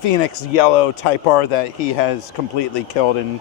Phoenix yellow Type-R that he has completely killed and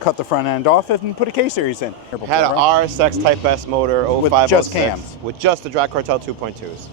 cut the front end off and put a K-Series in. Had an RSX Type S motor, 0506, with just cams. With just the Drag Cartel 2.2s.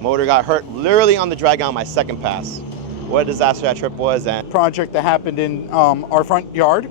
Motor got hurt literally on the drag on my second pass. What a disaster that trip was. And project that happened in our front yard,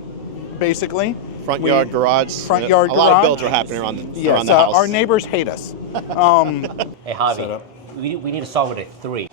basically. Front yard garage. Front yard garage. A lot of builds were happening around the house. Our neighbors hate us. Hey, Javi, we need to start with a 3.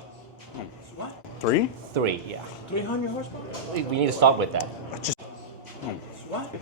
What? 3? 3, yeah. 300 horsepower? We need to start with that. Just. What?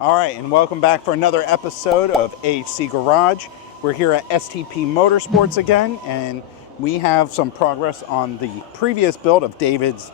All right, and welcome back for another episode of AHC Garage. We're here at STP Motorsports again, and we have some progress on the previous build of David's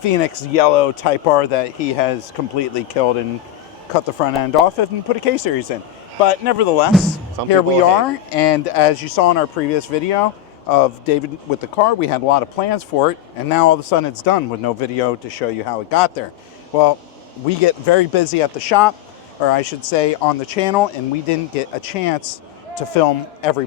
Phoenix yellow Type-R that he has completely killed and cut the front end off and put a K-Series in. But nevertheless, here we are, and as you saw in our previous video of David with the car, we had a lot of plans for it, and now all of a sudden it's done with no video to show you how it got there. Well, we get very busy at the shop, or I should say on the channel, and we didn't get a chance to film every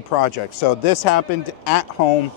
project. So this happened at home,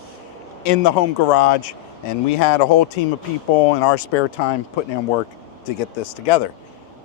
in the home garage, and we had a whole team of people in our spare time putting in work to get this together.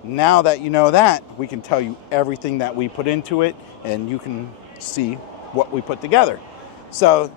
Now that you know that, we can tell you everything that we put into it, and you can see what we put together. So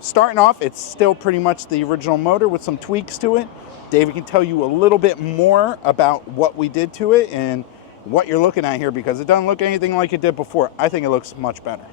starting off, it's still pretty much the original motor with some tweaks to it. David can tell you a little bit more about what we did to it and what you're looking at here, because it doesn't look anything like it did before. I think it looks much better.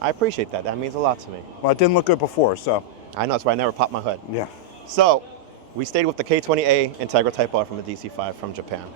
I appreciate that. That means a lot to me. Well, it didn't look good before, so. I know, that's why I never popped my hood. Yeah. So, we stayed with the K20A Integra Type-R from the DC5 from Japan.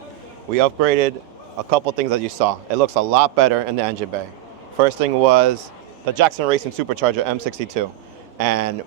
We upgraded a couple things that you saw. It looks a lot better in the engine bay. First thing was the Jackson Racing Supercharger M62. And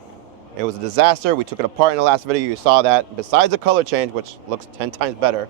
it was a disaster. We took it apart in the last video. You saw that. Besides the color change, which looks 10 times better,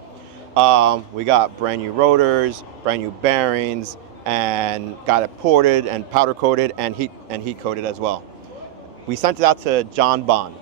we got brand new rotors, brand new bearings, and got it ported and powder coated and heat coated as well. We sent it out to John Bond.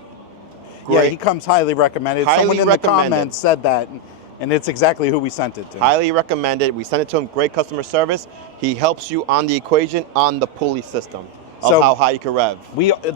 Great. Yeah, he comes highly recommended. Someone in the comments said that, and it's exactly who we sent it to. Highly recommended. We sent it to him. Great customer service. He helps you on the equation on the pulley system of how high you can rev.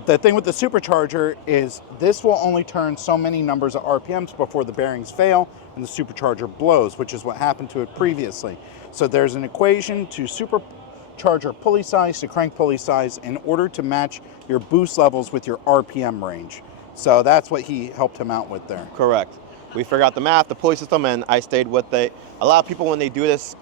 The thing with the Supercharger is this will only turn so many numbers of RPMs before the bearings fail and the Supercharger blows, which is what happened to it previously. So there's an equation to Supercharger pulley size to crank pulley size in order to match your boost levels with your RPM range. So that's what he helped him out with there. Correct. We figured out the math, the pulley system, and I stayed with a lot of people when they do this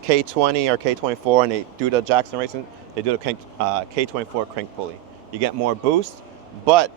K20 or K24 and they do the Jackson Racing, they do the K24 crank pulley. You get more boost, but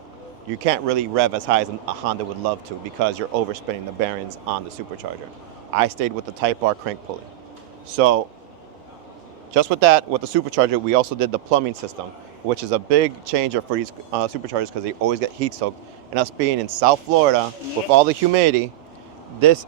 you can't really rev as high as a Honda would love to because you're overspinning the bearings on the Supercharger. I stayed with the Type-R crank pulley. So just with that, with the Supercharger, we also did the plumbing system, which is a big changer for these Superchargers because they always get heat soaked. And us being in South Florida with all the humidity, this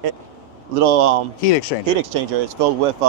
little heat exchanger is filled with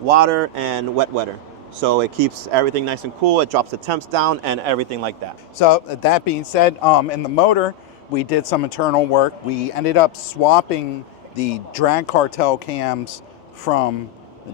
water and wet weather. So it keeps everything nice and cool, it drops the temps down and everything like that. So that being said, in the motor, we did some internal work. We ended up swapping the drag cartel cams from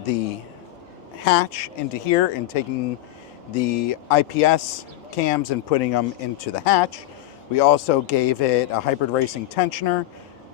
the hatch into here and taking the IPS cams and putting them into the hatch. We also gave it a hybrid racing tensioner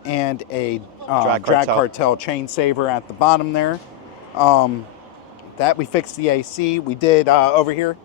and a drag cartel chain saver at the bottom there. That we fixed the AC. We did over here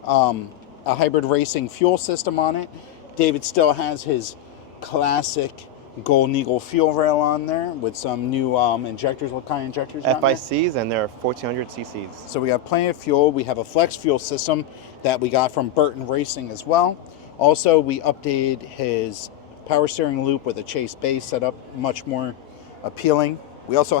a hybrid racing fuel system on it. David still has his classic Golden Eagle fuel rail on there with some new injectors. What kind of injectors? FICs, and they're 1400 cc's. So we got plenty of fuel. We have a flex fuel system that we got from Burton Racing as well. Also, we updated his power steering loop with a Chase base set up much more appealing. We also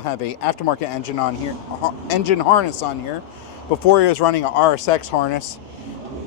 have a aftermarket engine on here, engine harness on here. Before he was running a RSX harness,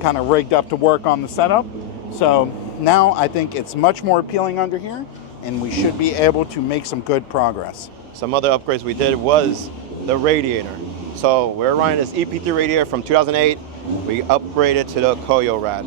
kind of rigged up to work on the setup. So now I think it's much more appealing under here, and we should be able to make some good progress. Some other upgrades we did was the radiator. So we're running this EP3 radiator from 2008. We upgraded to the Koyo Rad.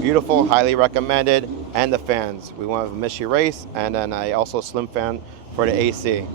Beautiful, highly recommended, and the fans. We went with Michi Race, and then I also slim fan for the AC.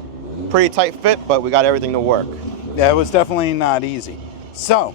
Pretty tight fit, but we got everything to work. Yeah, it was definitely not easy. So,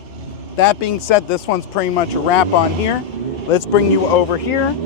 that being said, this one's pretty much a wrap on here. Let's bring you over here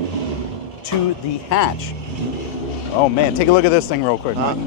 to the hatch. Oh man, take a look at this thing real quick, Mike.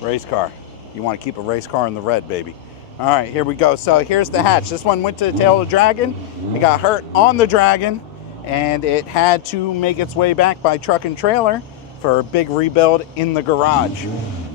Race car. You want to keep a race car in the red, baby. All right, here we go. So here's the hatch. This one went to the tail of the Dragon. It got hurt on the Dragon, and it had to make its way back by truck and trailer for a big rebuild in the garage.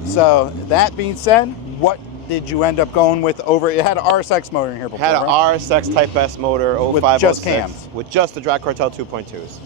So that being said, what did you end up going with over? It had an RSX motor in here before, Had an right? RSX Type S motor, 0506. With just cams. With just the Drag Cartel 2.2s.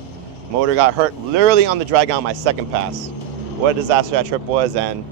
Motor got hurt literally on the Dragon on my second pass. What a disaster that trip was, and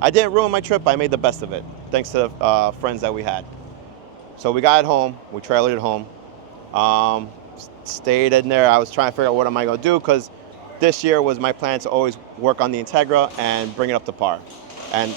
I didn't ruin my trip, I made the best of it, thanks to the friends that we had. So we got it home, we trailered it home, stayed in there. I was trying to figure out what am I gonna do, because this year was my plan to always work on the Integra and bring it up to par. And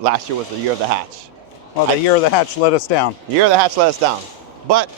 last year was the year of the hatch. Well, the year of the hatch let us down. The year of the hatch let us down. But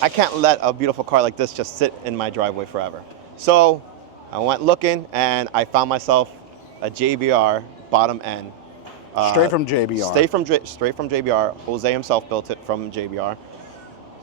I can't let a beautiful car like this just sit in my driveway forever. So I went looking, and I found myself a JBR bottom end. Straight from JBR. Straight from JBR. Jose himself built it from JBR.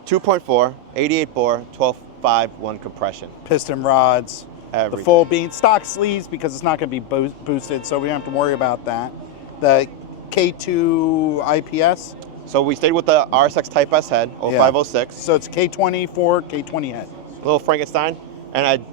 2.4, 88 bore, 12.5, compression. Piston rods. Everything. The full bean. Stock sleeves because it's not going to be boosted, so we don't have to worry about that. The K2 IPS. So we stayed with the RSX Type S head, 0506. So it's K24, K20 head. Little Frankenstein. And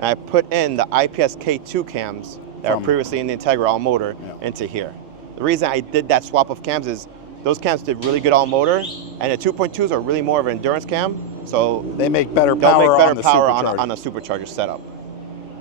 I put in the IPS K2 cams that were previously in the Integra all motor into here. The reason I did that swap of cams is those cams did really good all motor, and the 2.2s are really more of an endurance cam, so they make better power on the supercharger. on a supercharger setup.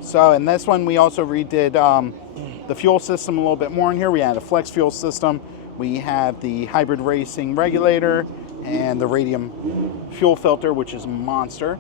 So in this one, we also redid the fuel system a little bit more in here. We had a flex fuel system. We have the hybrid racing regulator and the radium fuel filter, which is a monster.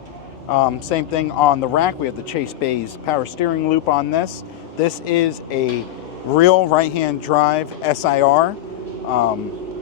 Same thing on the rack. We have the Chase Bays power steering loop on this. This is a real right-hand drive SIR.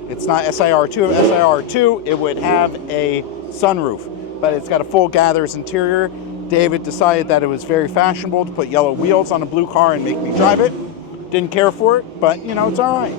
It's not SIR2. If SIR2, it would have a sunroof, but it's got a full gathers interior. David decided that it was very fashionable to put yellow wheels on a blue car and make me drive it. Didn't care for it, but you know, it's all right.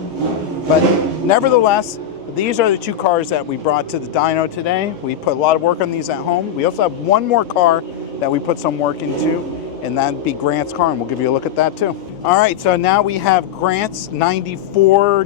But nevertheless, these are the two cars that we brought to the dyno today. We put a lot of work on these at home. We also have one more car that we put some work into, and that'd be Grant's car, and we'll give you a look at that too. All right, so now we have Grant's 94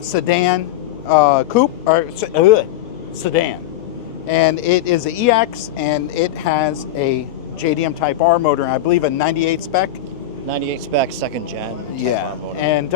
sedan coupe, or sedan. And it is an EX, and it has a JDM Type-R motor, and I believe a 98 spec. 98 spec, second gen. Yeah, motor. and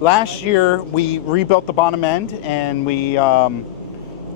last year we rebuilt the bottom end, and we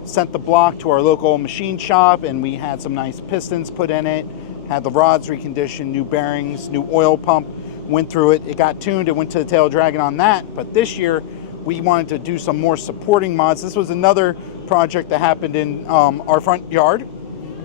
sent the block to our local machine shop, and we had some nice pistons put in it, had the rods reconditioned, new bearings, new oil pump, went through it. It got tuned, it went to the Tail Dragon on that, but this year we wanted to do some more supporting mods. This was another project that happened in our front yard,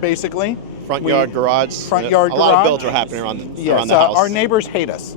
basically. Front yard garage. A lot of builds are happening around the house. Our neighbors hate us.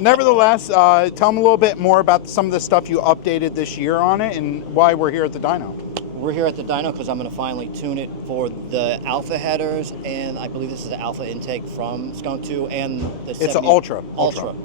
Nevertheless, tell them a little bit more about some of the stuff you updated this year on it and why we're here at the dyno. We're here at the dyno because I'm going to finally tune it for the alpha headers, and I believe this is the alpha intake from Skunk 2 and the It's an Ultra.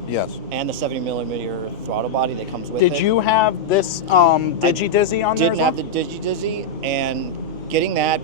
Yes. And the 70mm throttle body that comes with it. Did you have this Digi-Dizzy on there as well? Didn't have the Digi-Dizzy, and getting that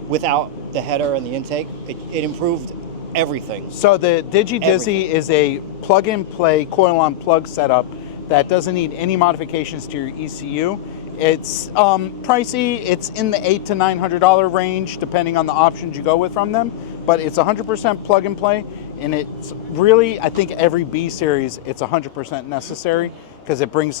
without the header and the intake, it improved everything. So the Digi-Dizzy is a plug-and-play coil-on-plug setup that doesn't need any modifications to your ECU. It's pricey. It's in the $800 to $900 range, depending on the options you go with from them. But it's 100% plug-and-play, and it's really, I think every B series, it's 100% necessary because it brings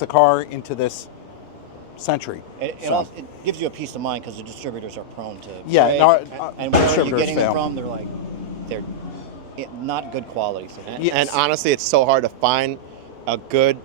the car into this century. It gives you a peace of mind because the distributors are prone to Yeah, break, no, and where are you distributors getting them fail. from? They're not good quality. So And honestly, it's so hard to find a good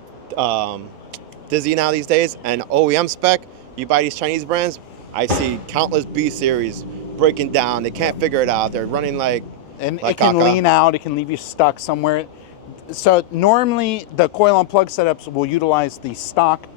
Dizzy now these days. And OEM spec, you buy these Chinese brands, I see countless B series breaking down. They can't figure it out. They're running like And like it can caca. lean out. It can leave you stuck somewhere. So normally the coil on plug setups will utilize the stock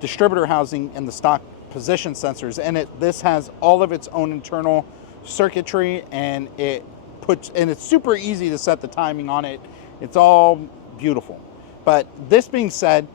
distributor housing and the stock position sensors. And this has all of its own internal circuitry, and it's super easy to set the timing on it. It's all beautiful. But this being said,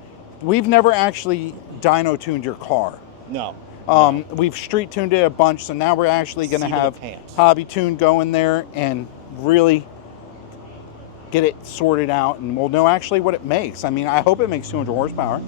we've never actually dyno tuned your car. no. We've street tuned it a bunch, so now we're actually going to Seat of have the pants. hobby tune go in there and really get it sorted out, and we'll know actually what it makes. I mean, I hope it makes 200 horsepower.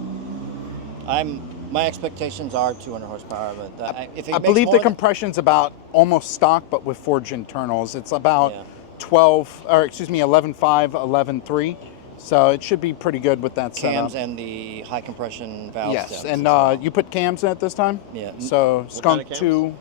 My expectations are 200 horsepower, but if it I makes believe more the than- compression's about almost stock, but with forged internals. It's about Yeah. 11.5, 11.3. So it should be pretty good with that cams setup. and the high compression valve Yes, stems and as well. you put cams in it this time? Yeah. So kind Skunk of cams? 2.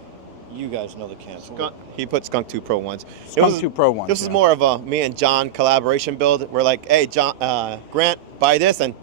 You guys know the cams. He put Skunk 2 Pro ones. Skunk 2 Pro ones, This is yeah. more of a me and John collaboration build. We're like, hey, John, Grant, buy this, and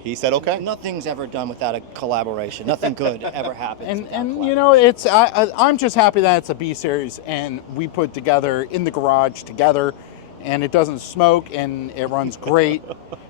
he said okay. Nothing's ever done without a collaboration. Nothing good ever happens. And without you know, it's I'm just happy that it's a B series and we put together in the garage together, and it doesn't smoke and it runs great.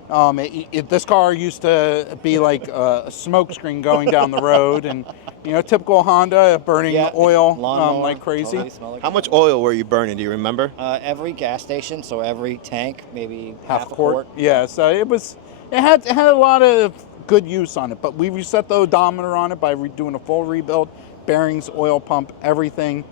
This car used to be like a smoke screen going down the road, and you know, typical Honda burning oil lawnmower, like crazy. totally smell like How much oil were you burning? Do you remember? every gas station, so every tank, maybe Half half a quart. quart. Yeah, so it had a lot of good use on it, but we reset the odometer on it by doing a full rebuild, bearings, oil pump, everything,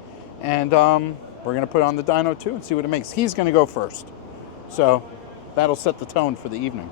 and we're gonna put it on the dyno too and see what it makes. He's gonna go first, so that'll set the tone for the evening.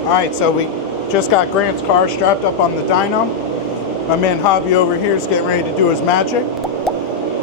All right, so we just got Grant's car strapped up on the dyno. My man Javi over here is getting ready to do his magic.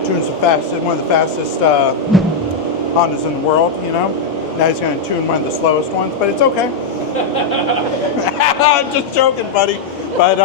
Tunes one of the fastest Hondas in the world, you know. Now he's going to tune one of the slowest ones, but it's okay. I'm just joking, buddy. But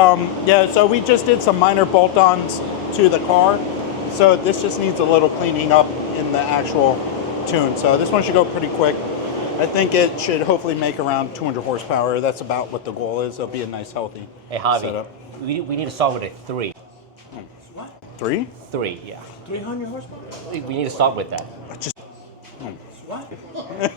yeah, so we just did some minor bolt-ons to the car. So this just needs a little cleaning up in the actual tune. So this one should go pretty quick. I think it should hopefully make around 200 horsepower. That's about what the goal is. It'll be a nice, healthy Hey, Javi, setup. we need to start with a 3. What? 3? 3, yeah. 300 horsepower? We need to start with that. Just What? It's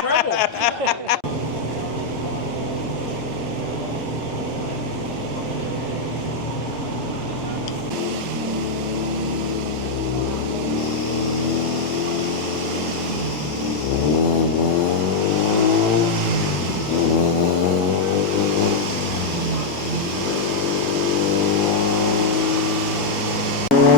trouble.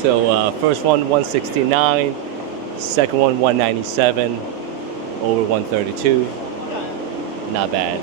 So first one, 169. Second one, 197 over 132. Not bad.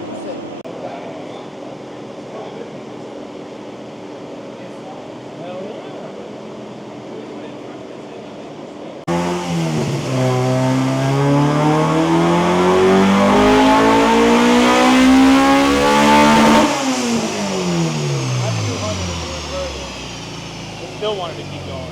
Still wanted to keep going.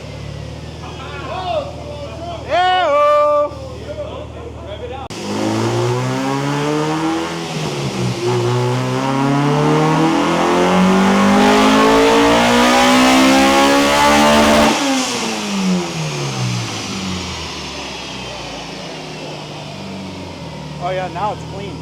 Oh yeah, now it's clean.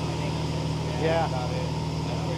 Yeah.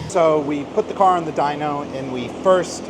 So we put the car on the dyno and we first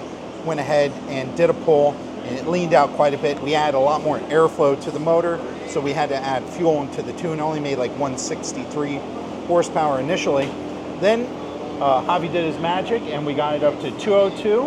went ahead and did a pull, and it leaned out quite a bit. We added a lot more airflow to the motor, so we had to add fuel into the tune. It only made like 163 horsepower initially. Then Javi did his magic and we got it up to 202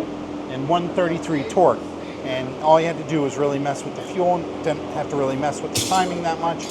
and 133 torque. And all you had to do was really mess with the fuel, and didn't have to really mess with the timing that much.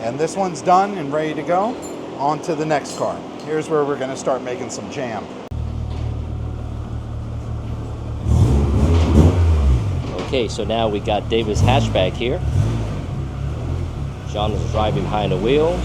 And this one's done and ready to go. On to the next car. Here's where we're going to start making some jam. Okay, so now we got David's hatchback here. John is driving behind the wheel.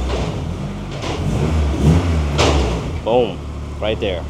Boom, right there.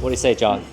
What do you say, John?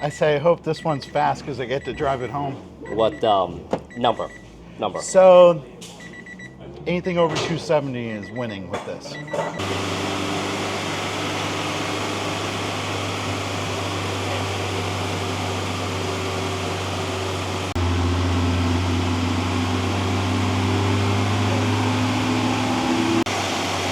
I say I hope this one's fast because I get to drive it home. What number? So anything over 270 is winning with this.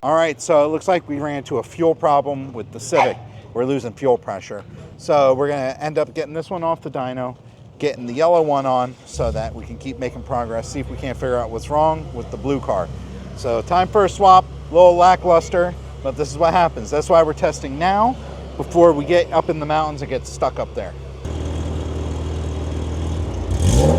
All right, so it looks like we ran into a fuel problem with the Civic. We're losing fuel pressure. So we're gonna end up getting this one off the dyno, getting the yellow one on so that we can keep making progress, see if we can't figure out what's wrong with the blue car. So time for a swap, a little lackluster, but this is what happens. That's why we're testing now before we get up in the mountains and get stuck up there.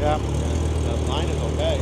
Yeah. The line is okay.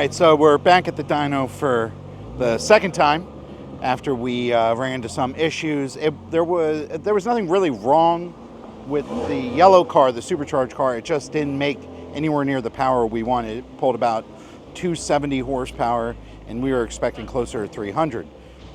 right, so we're back at the dyno for the second time after we ran into some issues. There was nothing really wrong with the yellow car, the supercharged car. It just didn't make anywhere near the power we wanted. It pulled about 270 horsepower, and we were expecting closer to 300.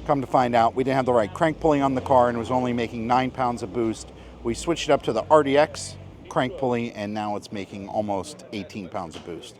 Come to find out, we didn't have the right crank pulley on the car and was only making 9 pounds of boost. We switched it up to the RDX crank pulley, and now it's making almost 18 pounds of boost,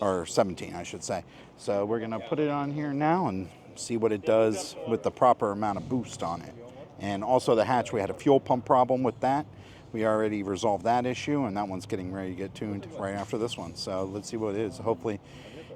or 17, I should say. So we're gonna put it on here now and see what it does with the proper amount of boost on it. And also the hatch, we had a fuel pump problem with that. We already resolved that issue, and that one's getting ready to get tuned right after this one. So let's see what it is. Hopefully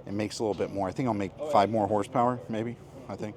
it makes a little bit more. I think I'll make 5 more horsepower, maybe, I think.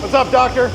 What's up, doctor?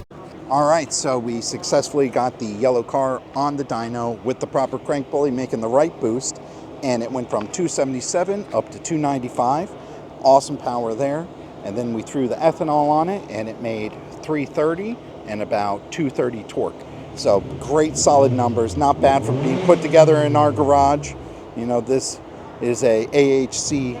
All right, so we successfully got the yellow car on the dyno with the proper crank pulley, making the right boost, and it went from 277 up to 295. Awesome power there. And then we threw the ethanol on it, and it made 330 and about 230 torque. So great solid numbers, not bad for being put together in our garage. You know, this is a AHC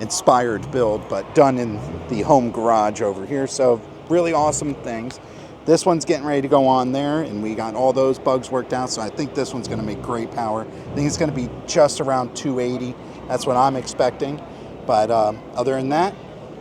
inspired build, but done in the home garage over here. So really awesome things. This one's getting ready to go on there, and we got all those bugs worked out, so I think this one's going to make great power. I think it's going to be just around 280. That's what I'm expecting. But other than that,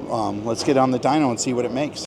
let's get on the dyno and see what it makes.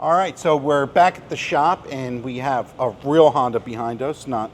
All right, so we're back at the shop, and we have a real Honda behind us, not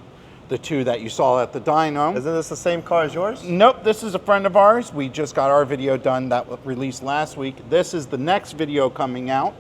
the two that you saw at the dyno. Isn't this the same car as yours? Nope, this is a friend of ours. We just got our video done that was released last week. This is the next video coming out,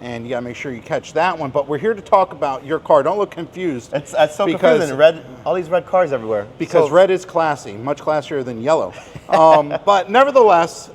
and you gotta make sure you catch that one. But we're here to talk about your car. Don't look confused. It's so confusing. Red, all these red cars everywhere. Because red is classy, much classier than yellow. But nevertheless,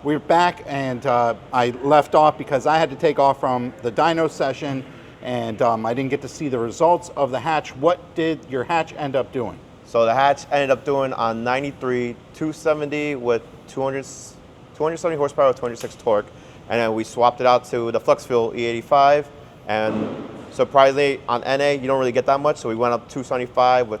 we're back, and I left off because I had to take off from the dyno session, and I didn't get to see the results of the hatch. What did your hatch end up doing? So the hatch ended up doing on 93, 270 with 270 horsepower with 206 torque, and then we swapped it out to the flex fuel E85, and surprisingly on NA you don't really get that much, so we went up 275 with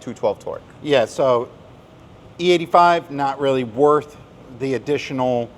212 torque. Yeah, so E85 not really worth the additional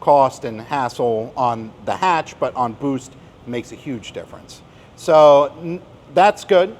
cost and hassle on the hatch, but on boost makes a huge difference. So that's good.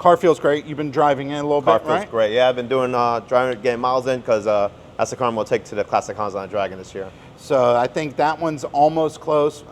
Car feels great. You've been driving it a little bit, right? Car feels great. Yeah, I've been doing driving it, getting miles in, because that's the car I'm going to take to the Classic Honda Dragon this year. So I think that one's almost close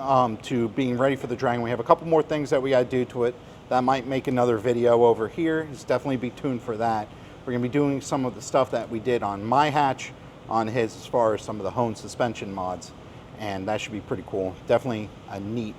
to being ready for the Dragon. We have a couple more things that we got to do to it. That might make another video over here. Just definitely be tuned for that. We're going to be doing some of the stuff that we did on my hatch, on his, as far as some of the hone suspension mods, and that should be pretty cool. Definitely a neat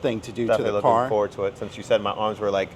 thing to do Definitely to the looking car. forward to it, since you said my arms were like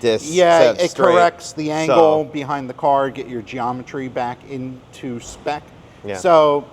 this. Yeah, it straight. corrects the angle behind the car, get your geometry back into spec. Yeah. So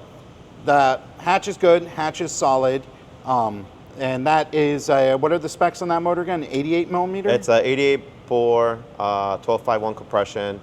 the hatch is good, hatch is solid, and that is, what are the specs on that motor again, 88 millimeter? It's a 88 bore, 1251 compression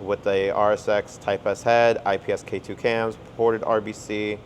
with a RSX Type S head, IPS K2 cams, ported RBC,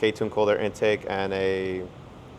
K2 cooler intake, and a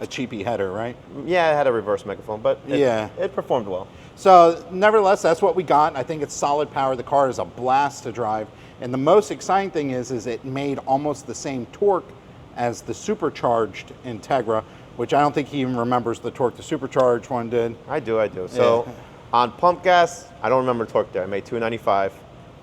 cheapy header, right? Yeah, it had a reverse megaphone, but it performed well. So nevertheless, that's what we got. I think it's solid power. The car is a blast to drive. And the most exciting thing is it made almost the same torque as the Supercharged Integra, which I don't think he even remembers the torque the Supercharged one did. I do. So on pump gas, I don't remember torque there. I made 295.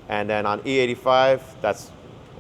And then on E85,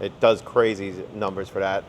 it does crazy numbers for that.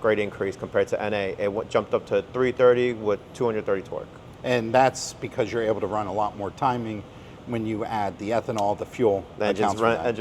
Great increase compared to NA. It jumped up to 330 with 230 torque. And that's because you're able to run a lot more timing when you add the ethanol, the fuel. The engine's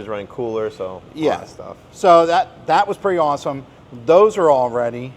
running cooler, so all that stuff. So that was pretty awesome. Those are all ready.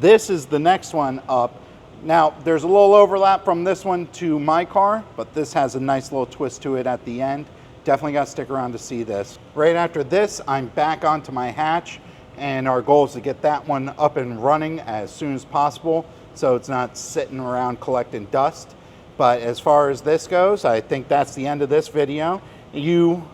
This is the next one up. Now, there's a little overlap from this one to my car, but this has a nice little twist to it at the end. Definitely got to stick around to see this. Right after this, I'm back onto my hatch, and our goal is to get that one up and running as soon as possible so it's not sitting around collecting dust. But as far as this goes, I think that's the end of this video. You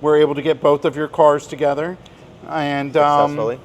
were able to get both of your cars together, and successfully.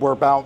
We're about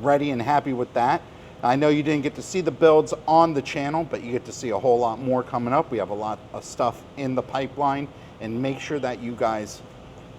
ready and happy with that. I know you didn't get to see the builds on the channel, but you get to see a whole lot more coming up. We have a lot of stuff in the pipeline, and make sure that you guys,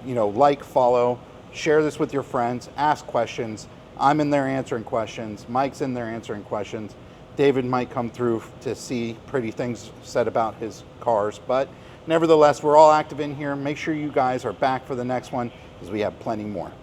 like, follow, share this with your friends, ask questions. I'm in there answering questions. Mike's in there answering questions. David might come through to see pretty things said about his cars, but nevertheless, we're all active in here. Make sure you guys are back for the next one, because we have plenty more.